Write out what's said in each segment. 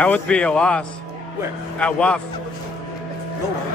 That would be a loss. Where? At WAF. No loss.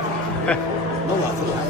No loss.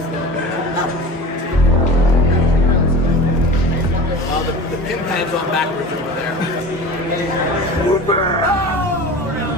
The pin pad's on backwards over there.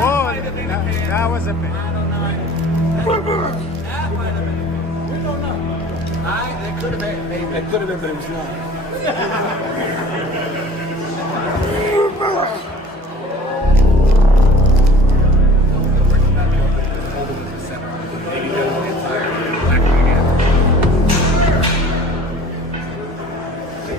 Oh, that was a bit. That might have been. We don't know. It could have been, but it was not.